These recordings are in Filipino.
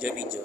Video.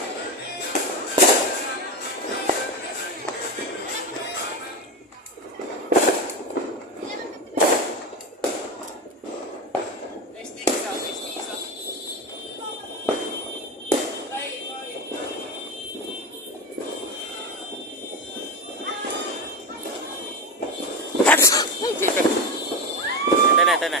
Ito na.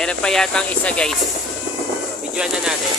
Meron pa yatang isa guys. Videoan na natin.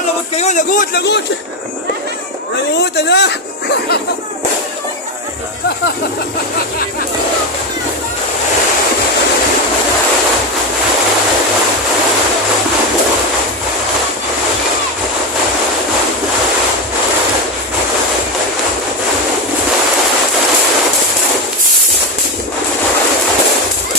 Lagot kayo, lagot! Lagot, ano?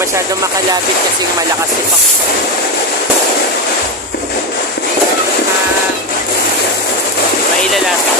Masyadong makalapit kasi malakas yung mailalapit.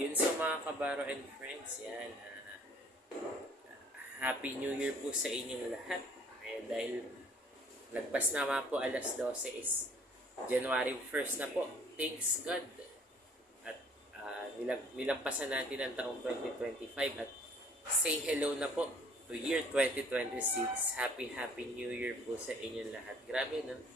Yun sa mga kabaro and friends, yan. Happy New Year po sa inyong lahat. Dahil lagpas na nga po alas 12 is January 1st na po. Thanks God. At nilampasan natin ang taong 2025 at say hello na po to year 2026. Happy New Year po sa inyong lahat. Grabe, no?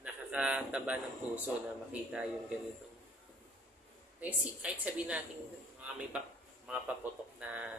Nakakataba ng puso na makita yung ganito. Kahit sabihin natin mga paputok na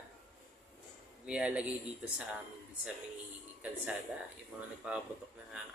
nilalagay dito sa amin, sa may kalsada, yung mga nagpapaputok na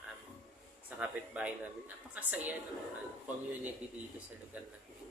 sa kapitbahay namin, napakasaya ng community dito sa lugar natin.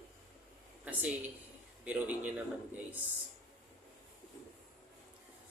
Kasi, biruin nyo naman guys,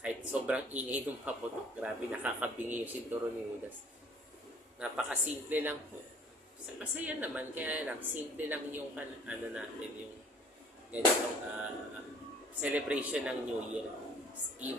kahit sobrang ingay ng paputok, grabe, nakakabingi yung sinturon ni Judas. Napakasimple lang po. Masaya naman, kaya lang, simple lang yung natin, yung ganitong celebration ng New Year Eve.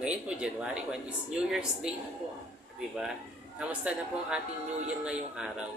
Ngayon po, January 1 is New Year's Day po. Diba? Kamusta na po ang ating New Year ngayong araw?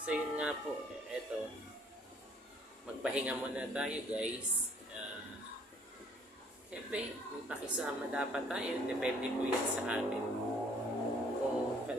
So yun nga po, eto, magpahinga muna tayo guys. Siyempre, yung pakisama dapat tayo, depende po yun sa atin.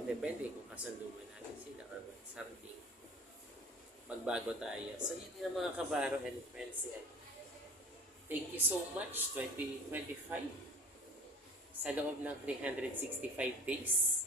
Depende kung kasunduan natin sila or something, magbago tayo. So yun din ang mga kabaro and friends yan. Thank you so much 2025 sa loob ng 365 days,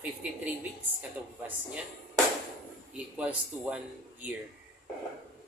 53 weeks katumbas niya equals to 1 year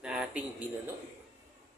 na ating binuno.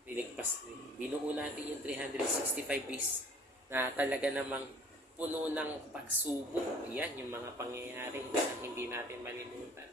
binuo natin yung 365 days na talaga namang puno ng pagsubok. Yan, yung mga pangyayaring na hindi natin malilimutan.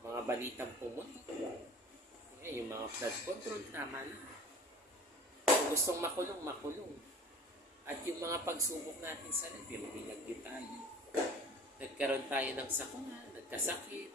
Mga balitang pumunta. Yan, yung mga flood control, tama na. Kung gustong makulong, makulong. At yung mga pagsubok natin sa life, binagyo tayo. Nagkaroon tayo ng sakuna, nagkasakit.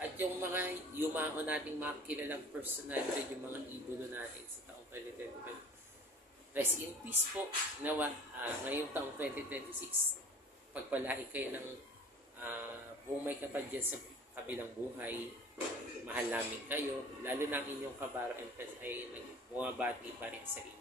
At yung mga yumao nating mga kilalang personality, yung mga idolo natin sa taong 2025. Rest in peace po. Nawa, ngayong taong 2026, pagpalain kayo ng buong may kapal dyan sa kabilang buhay. Mahal namin kayo. Lalo na ang inyong kabaro and friends ay bumabati pa rin sa inyo.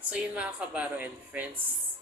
So yun mga kabaro and friends,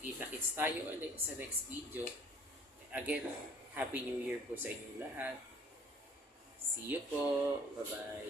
kita-kits tayo ulit sa next video. Again, Happy New Year po sa inyong lahat. See you po. Bye-bye.